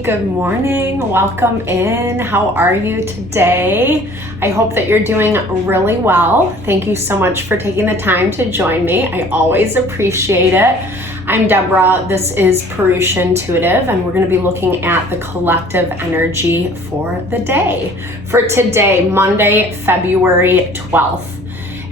everybody. Good morning. Welcome in. How are you today? I hope that you're doing really well. Thank you so much for taking the time to join me. I always appreciate it. I'm Deborah. This is Purusha Intuitive, and we're going to be looking at the collective energy for the day. For today, Monday, February 12th.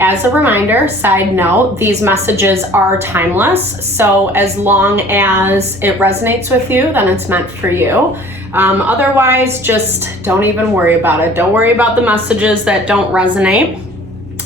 As a reminder, side note, these messages are timeless, so as long as it resonates with you, then it's meant for you. Otherwise, just don't even worry about it. Don't worry about the messages that don't resonate.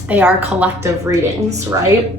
They are collective readings, right?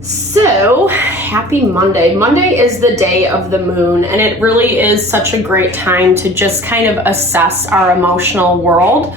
So, happy Monday. Monday is the day of the moon, and it really is such a great time to just kind of assess our emotional world.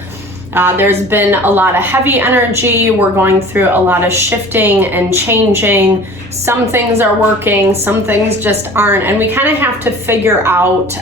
There's been a lot of heavy energy. We're going through a lot of shifting and changing. Some things are working, some things just aren't. And we kind of have to figure out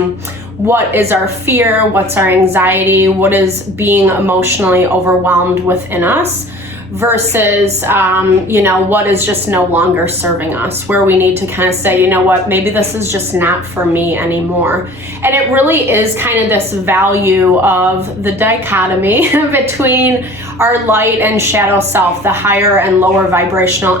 what is our fear, what's our anxiety, what is being emotionally overwhelmed within us versus, what is just no longer serving us, where we need to kind of say, you know what, maybe this is just not for me anymore. And it really is kind of this value of the dichotomy between our light and shadow self, the higher and lower vibrational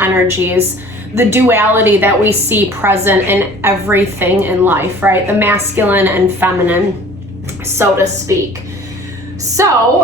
energies, the duality that we see present in everything in life, right? The masculine and feminine, so to speak. So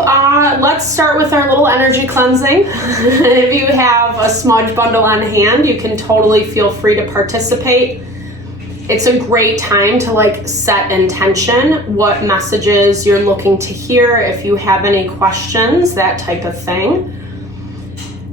let's start with our little energy cleansing. If you have a smudge bundle on hand, you can totally feel free to participate. It's a great time to set intention, what messages you're looking to hear, if you have any questions, that type of thing.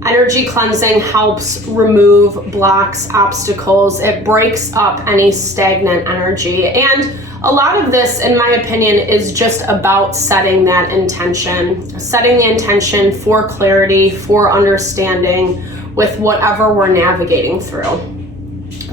Energy cleansing helps remove blocks, obstacles. It breaks up any stagnant energy. And a lot of this, in my opinion, is just about setting that intention, setting the intention for clarity, for understanding with whatever we're navigating through.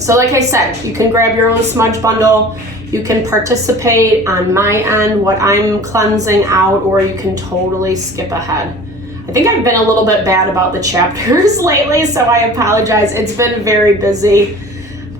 So like I said, you can grab your own smudge bundle, you can participate on my end, what I'm cleansing out, or you can totally skip ahead. I think I've been a little bit bad about the chapters lately, so I apologize. It's been very busy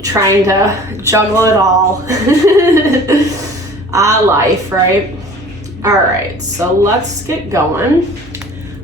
trying to juggle it all. Life, right? All right, so let's get going.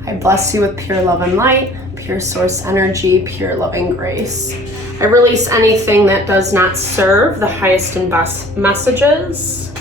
I bless you with pure love and light, pure source energy, pure loving grace. I release anything that does not serve the highest and best messages,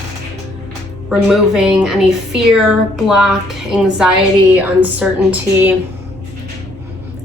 removing any fear, block, anxiety, uncertainty,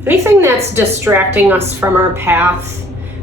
anything that's distracting us from our path,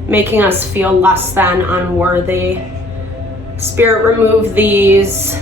making us feel less than, unworthy. Spirit, remove these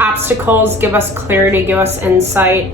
obstacles, give us clarity, give us insight,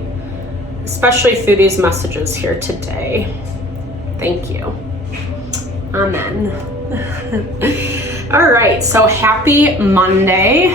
especially through these messages here today. Thank you. Amen. All right, so happy Monday.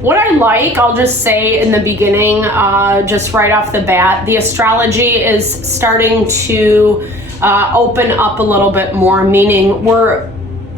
What I like, I'll just say in the beginning, just right off the bat, the astrology is starting to open up a little bit more, meaning we're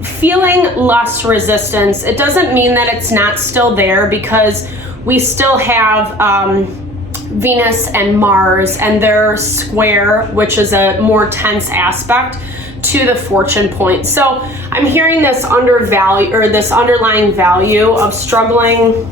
feeling less resistance. It doesn't mean that it's not still there, because we still have Venus and Mars, and they're square, which is a more tense aspect to the fortune point. So I'm hearing this this underlying value of struggling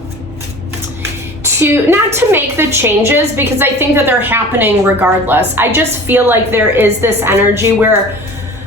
not to make the changes, because I think that they're happening regardless. I just feel like there is this energy where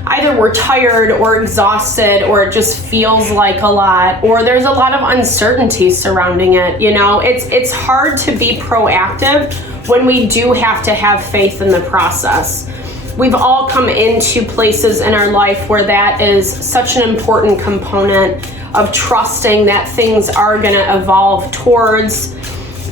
either we're tired or exhausted, or it just feels like a lot, or there's a lot of uncertainty surrounding it. It's hard to be proactive when we do have to have faith in the process. We've all come into places in our life where that is such an important component of trusting that things are going to evolve towards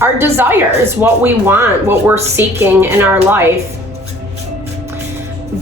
our desires, what we want, what we're seeking in our life.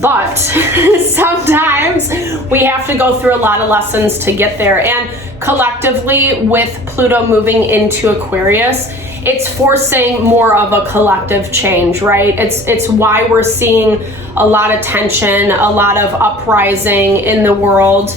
But sometimes we have to go through a lot of lessons to get there. And collectively, with Pluto moving into Aquarius, it's forcing more of a collective change, right? It's why we're seeing a lot of tension, a lot of uprising in the world.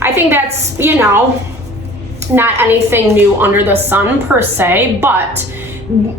I think that's, not anything new under the sun per se, but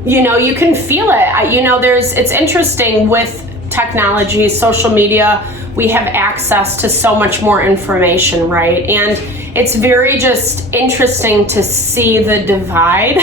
you can feel it. It's interesting with technology, social media, we have access to so much more information, right? And it's very just interesting to see the divide,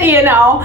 you know,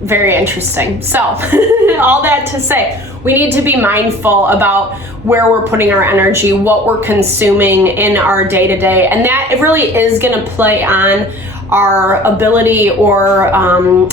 very interesting. So all that to say, we need to be mindful about where we're putting our energy, what we're consuming in our day-to-day, and that it really is going to play on our ability or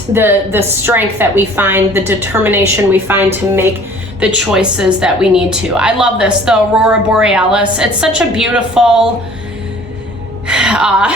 the strength that we find, the determination we find to make the choices that we need to. I love this, the Aurora Borealis. It's such a beautiful,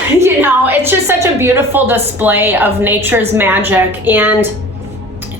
you know, it's just such a beautiful display of nature's magic. And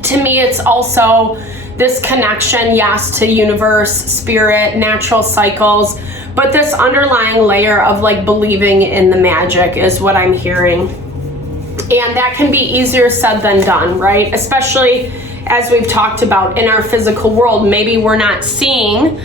to me, it's also this connection, yes, to universe, spirit, natural cycles, but this underlying layer of like believing in the magic is what I'm hearing. And that can be easier said than done, right? Especially as we've talked about in our physical world, maybe we're not seeing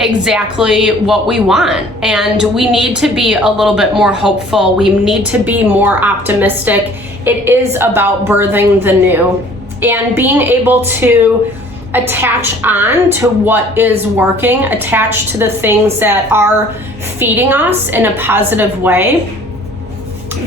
exactly what we want. And we need to be a little bit more hopeful. We need to be more optimistic. It is about birthing the new and being able to attach on to what is working, attach to the things that are feeding us in a positive way,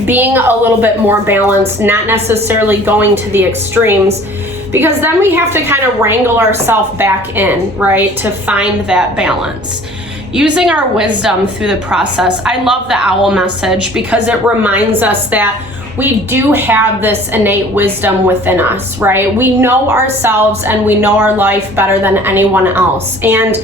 being a little bit more balanced, not necessarily going to the extremes, because then we have to kind of wrangle ourselves back in, right, to find that balance. Using our wisdom through the process. I love the owl message because it reminds us that we do have this innate wisdom within us, right? We know ourselves and we know our life better than anyone else. And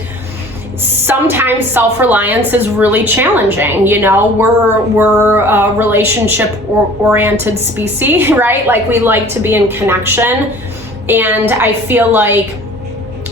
sometimes self-reliance is really challenging. You know, we're a relationship-oriented species, right? Like we like to be in connection. And I feel like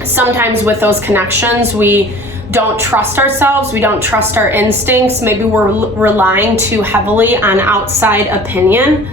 sometimes with those connections, we don't trust ourselves, we don't trust our instincts, maybe we're relying too heavily on outside opinion.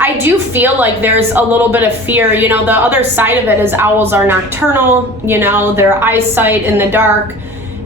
I do feel like there's a little bit of fear. You know, the other side of it is owls are nocturnal, you know, their eyesight in the dark,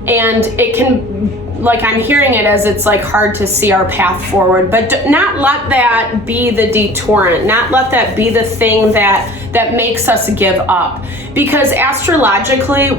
and it can, like I'm hearing it as it's like hard to see our path forward, but not let that be the deterrent, not let that be the thing that makes us give up. Because astrologically,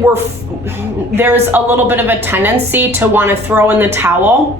there's a little bit of a tendency to want to throw in the towel.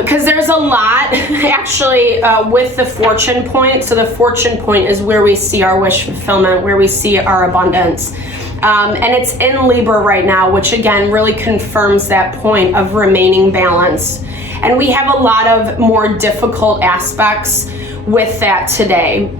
Because there's a lot actually with the fortune point. So the fortune point is where we see our wish fulfillment, where we see our abundance. And it's in Libra right now, which again really confirms that point of remaining balanced. And we have a lot of more difficult aspects with that today.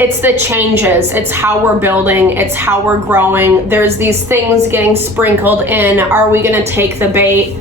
It's the changes, it's how we're building, it's how we're growing. There's these things getting sprinkled in. Are we gonna take the bait?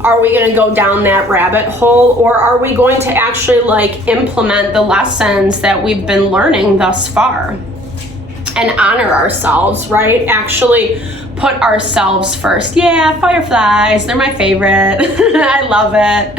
Are we gonna go down that rabbit hole? Or are we going to actually like implement the lessons that we've been learning thus far? And honor ourselves, right? Actually put ourselves first. Yeah, fireflies, they're my favorite. I love it.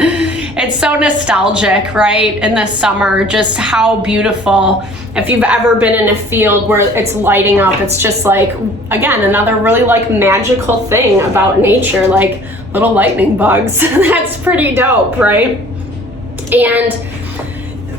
It's so nostalgic, right? In the summer, just how beautiful. If you've ever been in a field where it's lighting up, it's just like, again, another really like magical thing about nature, like little lightning bugs. That's pretty dope, right?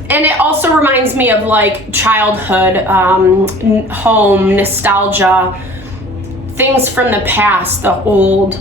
And it also reminds me of like childhood, home, nostalgia, things from the past, the old,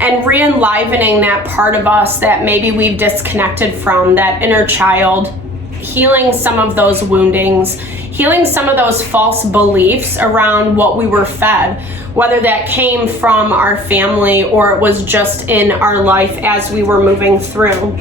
and re-enlivening that part of us that maybe we've disconnected from, that inner child, healing some of those woundings, healing some of those false beliefs around what we were fed, whether that came from our family or it was just in our life as we were moving through.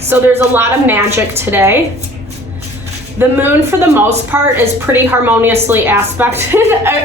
So there's a lot of magic today. The moon, for the most part, is pretty harmoniously aspected,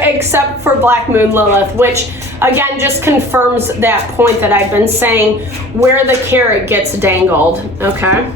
except for Black Moon Lilith, which again just confirms that point that I've been saying, where the carrot gets dangled, okay?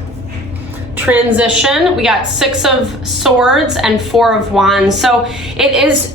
Transition, we got 6 of Swords and 4 of Wands. So it is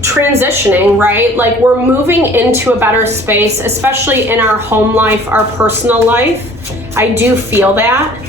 transitioning, right? Like we're moving into a better space, especially in our home life, our personal life. I do feel that.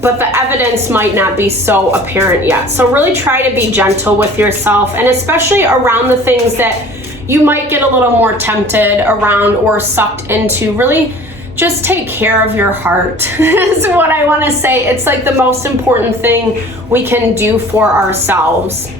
But the evidence might not be so apparent yet. So really try to be gentle with yourself, and especially around the things that you might get a little more tempted around or sucked into. Really just take care of your heart is what I want to say. It's like the most important thing we can do for ourselves.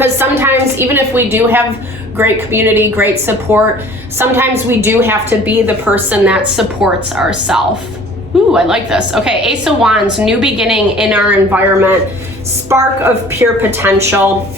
Because sometimes, even if we do have great community, great support, sometimes we do have to be the person that supports ourselves. Ooh, I like this. Okay, Ace of Wands, new beginning in our environment, spark of pure potential,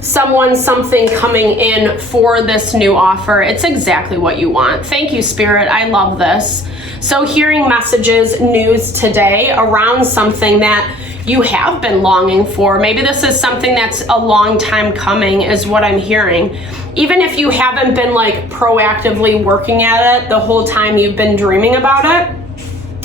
someone, something coming in for this new offer. It's exactly what you want. Thank you, Spirit. I love this. So hearing messages, news today around something that you have been longing for. Maybe this is something that's a long time coming is what I'm hearing. Even if you haven't been like proactively working at it the whole time you've been dreaming about it,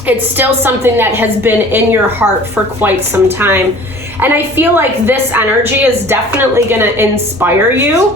it's still something that has been in your heart for quite some time. And I feel like this energy is definitely going to inspire you.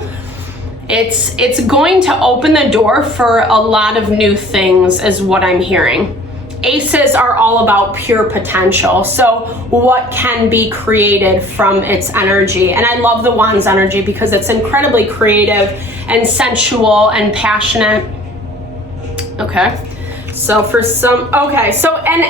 It's going to open the door for a lot of new things is what I'm hearing. Aces are all about pure potential. So what can be created from its energy? And I love the Wands energy because it's incredibly creative and sensual and passionate. Okay. So for some, okay. So, and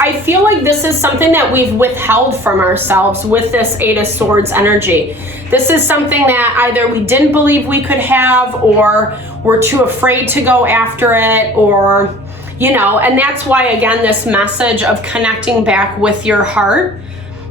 I feel like this is something that we've withheld from ourselves with this Eight of Swords energy. This is something that either we didn't believe we could have, or we're too afraid to go after it, or, you know, and that's why, again, this message of connecting back with your heart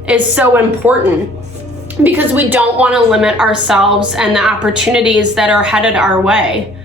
is so important, because we don't want to limit ourselves and the opportunities that are headed our way.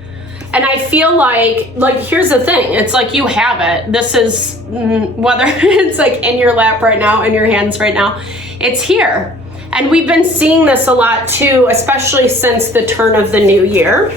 And I feel like here's the thing, it's like you have it. This is, whether it's like in your lap right now, in your hands right now, it's here. And we've been seeing this a lot too, especially since the turn of the new year,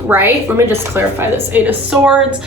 right? Let me just clarify this Eight of Swords.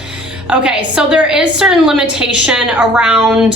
Okay, so there is certain limitation around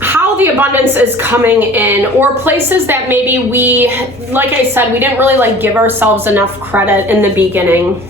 how the abundance is coming in, or places that maybe we, like I said, we didn't really like give ourselves enough credit in the beginning.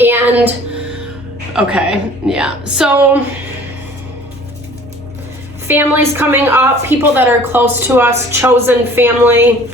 And okay, yeah, so families coming up, people that are close to us, chosen family.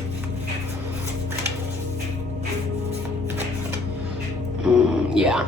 Yeah.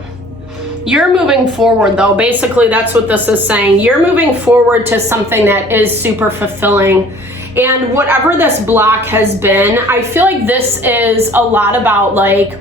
You're moving forward though. Basically, that's what this is saying. You're moving forward to something that is super fulfilling. And whatever this block has been, I feel like this is a lot about like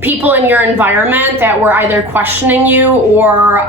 people in your environment that were either questioning you or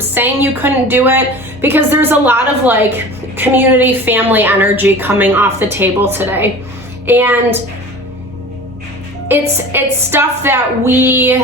saying you couldn't do it, because there's a lot of like community, family energy coming off the table today. And it's stuff that we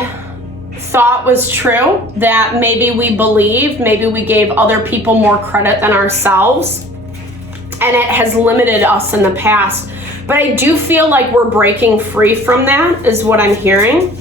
thought was true, that maybe we believed, maybe we gave other people more credit than ourselves, and it has limited us in the past. But I do feel like we're breaking free from that, is what I'm hearing.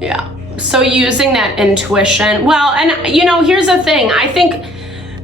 Yeah, so using that intuition. Well, and you know, here's the thing, I think,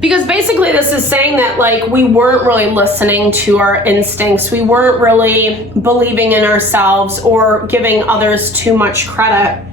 because basically this is saying that like we weren't really listening to our instincts, we weren't really believing in ourselves or giving others too much credit.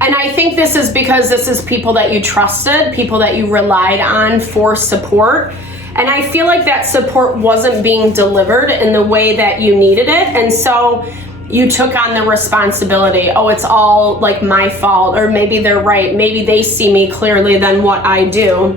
And I think this is because this is people that you trusted, people that you relied on for support. And I feel like that support wasn't being delivered in the way that you needed it. And so you took on the responsibility. Oh, it's all like my fault, or maybe they're right. Maybe they see me clearly than what I do.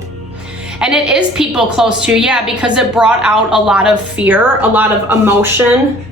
And it is people close to you, yeah, because it brought out a lot of fear, a lot of emotion.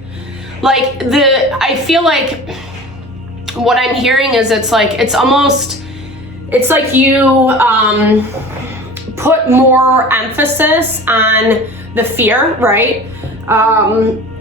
Like I feel like what I'm hearing is it's like you put more emphasis on the fear, right?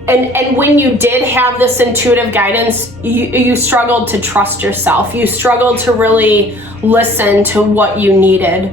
And when you did have this intuitive guidance, you struggled to trust yourself. You struggled to really listen to what you needed.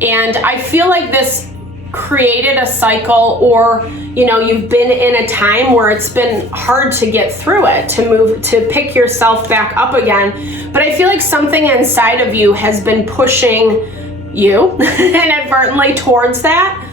And I feel like this created a cycle, or, you know, you've been in a time where it's been hard to get through it, to pick yourself back up again. But I feel like something inside of you has been pushing you inadvertently towards that.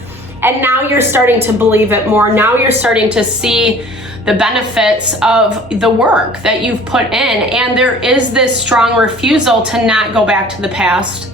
And now you're starting to believe it more. Now you're starting to see the benefits of the work that you've put in. And there is this strong refusal to not go back to the past,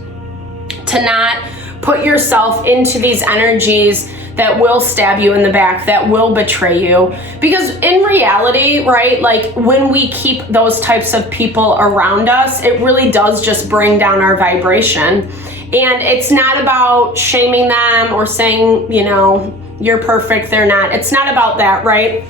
to not put yourself into these energies that will stab you in the back, that will betray you. Because in reality, right, like when we keep those types of people around us, it really does just bring down our vibration. And it's not about shaming them or saying, you know, you're perfect, they're not. It's not about that, right?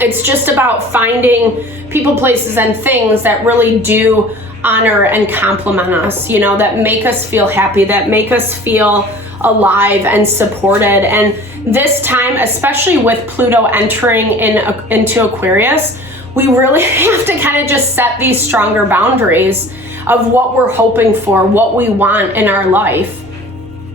It's just about finding people, places, and things that really do honor and compliment us, you know, that make us feel happy, that make us feel alive and supported. And this time, especially with Pluto entering into Aquarius, we really have to kind of just set these stronger boundaries of what we're hoping for, what we want in our life.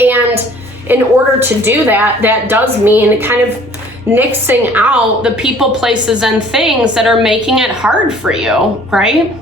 And in order to do that, that does mean kind of nixing out the people, places, and things that are making it hard for you, right?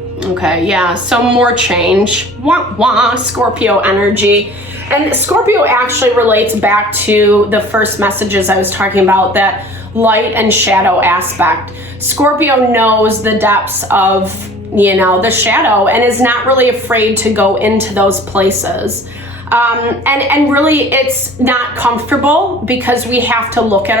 Okay, yeah, so more change. Wah, wah, Scorpio energy. And Scorpio actually relates back to the first messages I was talking about, that light and shadow aspect. Scorpio knows the depths of, you know, the shadow, and is not really afraid to go into those places. And really it's not comfortable, because we have to look at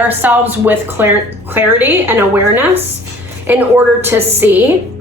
ourselves with clarity and awareness in order to see.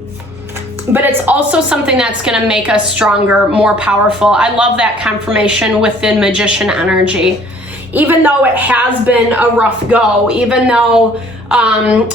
But it's also something that's going to make us stronger, more powerful. I love that confirmation within Magician energy. Even though it has been a rough go, even though,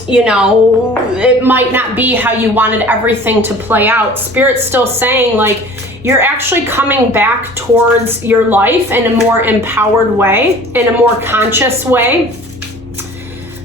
you know, it might not be how you wanted everything to play out, Spirit's still saying, like, you're actually coming back towards your life in a more empowered way, in a more conscious way.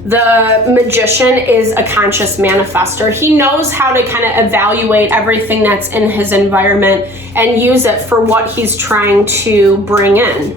The Magician is a conscious manifester. He knows how to kind of evaluate everything that's in his environment and use it for what he's trying to bring in.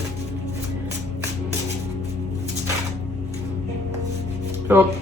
Oh,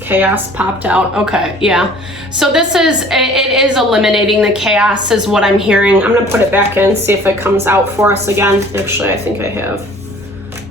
chaos popped out. Okay, yeah. So this is, it is eliminating the chaos is what I'm hearing. I'm going to put it back in, see if it comes out for us again. Actually, I think I have.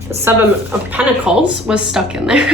The Seven of Pentacles was stuck in there.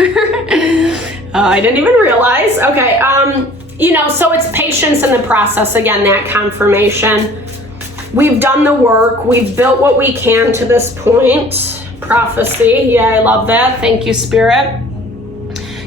I didn't even realize. Okay, you know, so it's patience in the process. Again, that confirmation. We've done the work. We've built what we can to this point. Prophecy. Yeah, I love that. Thank you, Spirit.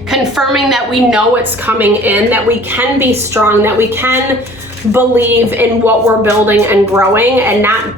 Confirming that we know it's coming in, that we can be strong, that we can believe in what we're building and growing, and not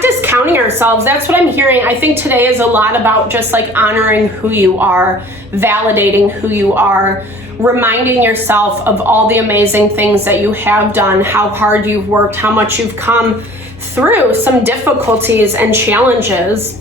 discounting ourselves. That's what I'm hearing. I think today is a lot about just like honoring who you are, validating who you are, reminding yourself of all the amazing things that you have done, how hard you've worked, how much you've come through some difficulties and challenges.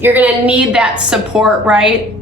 You're gonna need that support, right?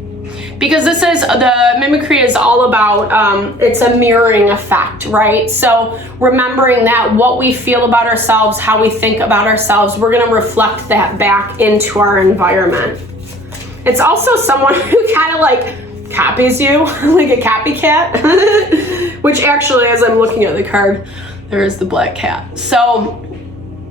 Because this is, the mimicry is all about, it's a mirroring effect, right? So remembering that what we feel about ourselves, how we think about ourselves, we're gonna reflect that back into our environment. It's also someone who kind of like copies you, like a copycat, which actually, as I'm looking at the card, there is the black cat. So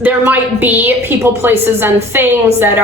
there might be people, places, and things that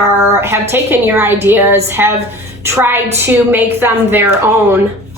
have taken your ideas, have tried to make them their own,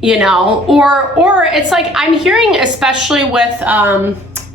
you know, or it's like I'm hearing, especially with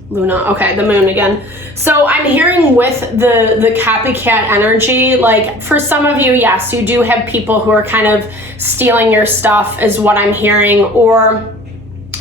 Luna, okay, the moon again. So I'm hearing with the copycat energy, like for some of you, yes, you do have people who are kind of stealing your stuff is what I'm hearing, or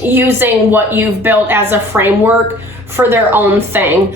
using what you've built as a framework for their own thing.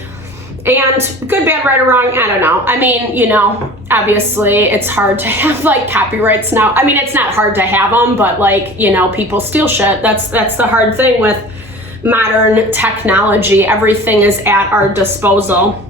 And good, bad, right, or wrong, I don't know. I mean, you know, obviously it's hard to have like copyrights now. I mean, it's not hard to have them, but like, you know, people steal shit. That's the hard thing with modern technology. Everything is at our disposal.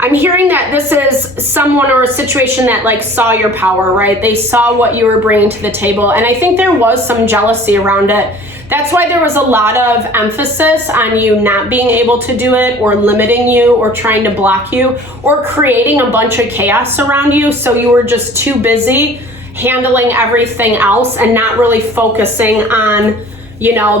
I'm hearing that this is someone or a situation that like saw your power, right? They saw what you were bringing to the table. And I think there was some jealousy around it. That's why there was a lot of emphasis on you not being able to do it, or limiting you, or trying to block you, or creating a bunch of chaos around you. So you were just too busy handling everything else and not really focusing on, you know,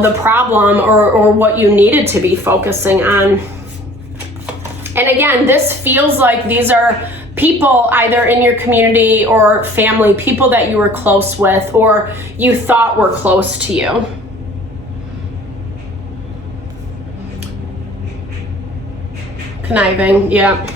the problem or what you needed to be focusing on. And again, this feels like these are people either in your community or family, people that you were close with or you thought were close to you. Conniving, yeah.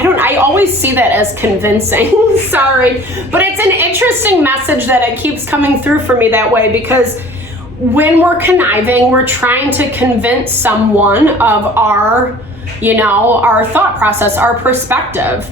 I always see that as convincing. Sorry, but it's an interesting message that it keeps coming through for me that way, because when we're conniving, we're trying to convince someone of our, our thought process, our perspective.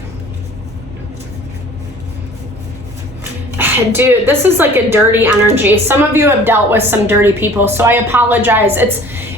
Dude, this is like a dirty energy. Some of you have dealt with some dirty people, so I apologize.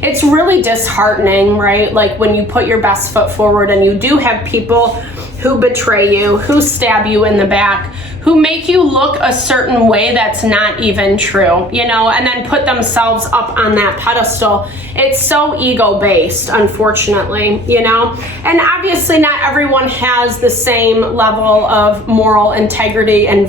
It's really disheartening, right? Like when you put your best foot forward and you do have people who betray you, who stab you in the back, who make you look a certain way that's not even true, and then put themselves up on that pedestal. It's so ego-based, unfortunately, and obviously not everyone has the same level of moral integrity and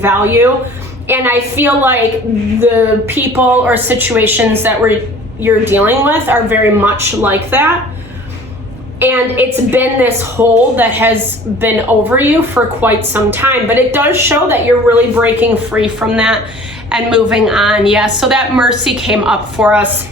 value. And I feel like the people or situations that you're dealing with are very much like that. And it's been this hole that has been over you for quite some time, but it does show that you're really breaking free from that and moving on. Yeah, so that mercy came up for us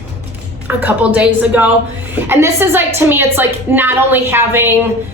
a couple days ago. And this is like, to me, it's like not only having,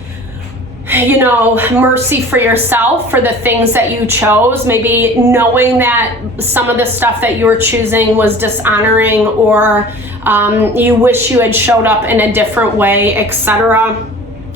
mercy for yourself for the things that you chose, maybe knowing that some of the stuff that you were choosing was dishonoring, or you wish you had showed up in a different way, etc.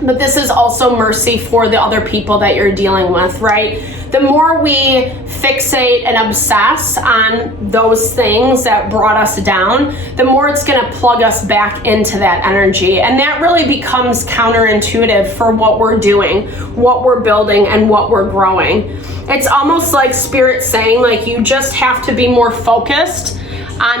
But this is also mercy for the other people that you're dealing with, right? The more we fixate and obsess on those things that brought us down, the more it's going to plug us back into that energy. And that really becomes counterintuitive for what we're doing, what we're building, and what we're growing. It's almost like Spirit saying, like, you just have to be more focused on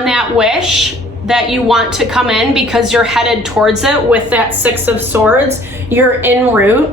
that wish that you want to come in, because you're headed towards it with that Six of Swords. You're en route,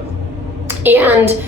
and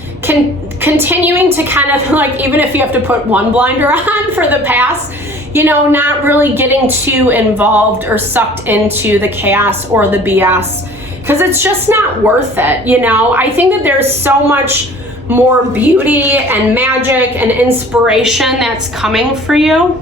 continuing to kind of, like, even if you have to put one blinder on for the past, not really getting too involved or sucked into the chaos or the BS, because it's just not worth it. I think that there's so much more beauty and magic and inspiration that's coming for you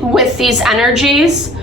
with these energies.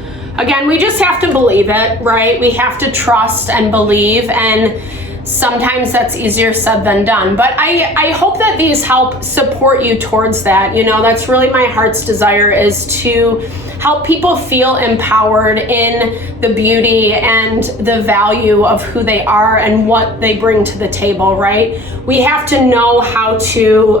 Again, we just have to believe it, right? We have to trust and believe, and sometimes that's easier said than done. But I hope that these help support you towards that. That's really my heart's desire, is to help people feel empowered in the beauty and the value of who they are and what they bring to the table, right? We have to know how to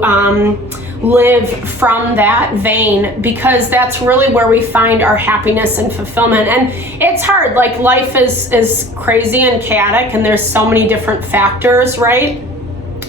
live from that vein, because that's really where we find our happiness and fulfillment. And it's hard, like, life is crazy and chaotic, and there's so many different factors, right?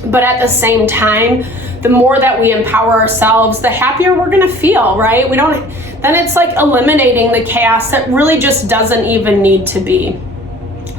But at the same time, the more that we empower ourselves, the happier we're gonna feel, right? Then it's like eliminating the chaos that really just doesn't even need to be.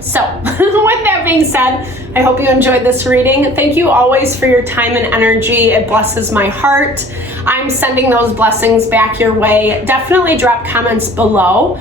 So with that being said, I hope you enjoyed this reading. Thank you always for your time and energy. It blesses my heart. I'm sending those blessings back your way. Definitely drop comments below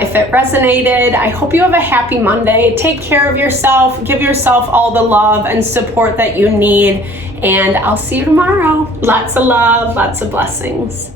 if it resonated. I hope you have a happy Monday. Take care of yourself. Give yourself all the love and support that you need. And I'll see you tomorrow. Lots of love, lots of blessings.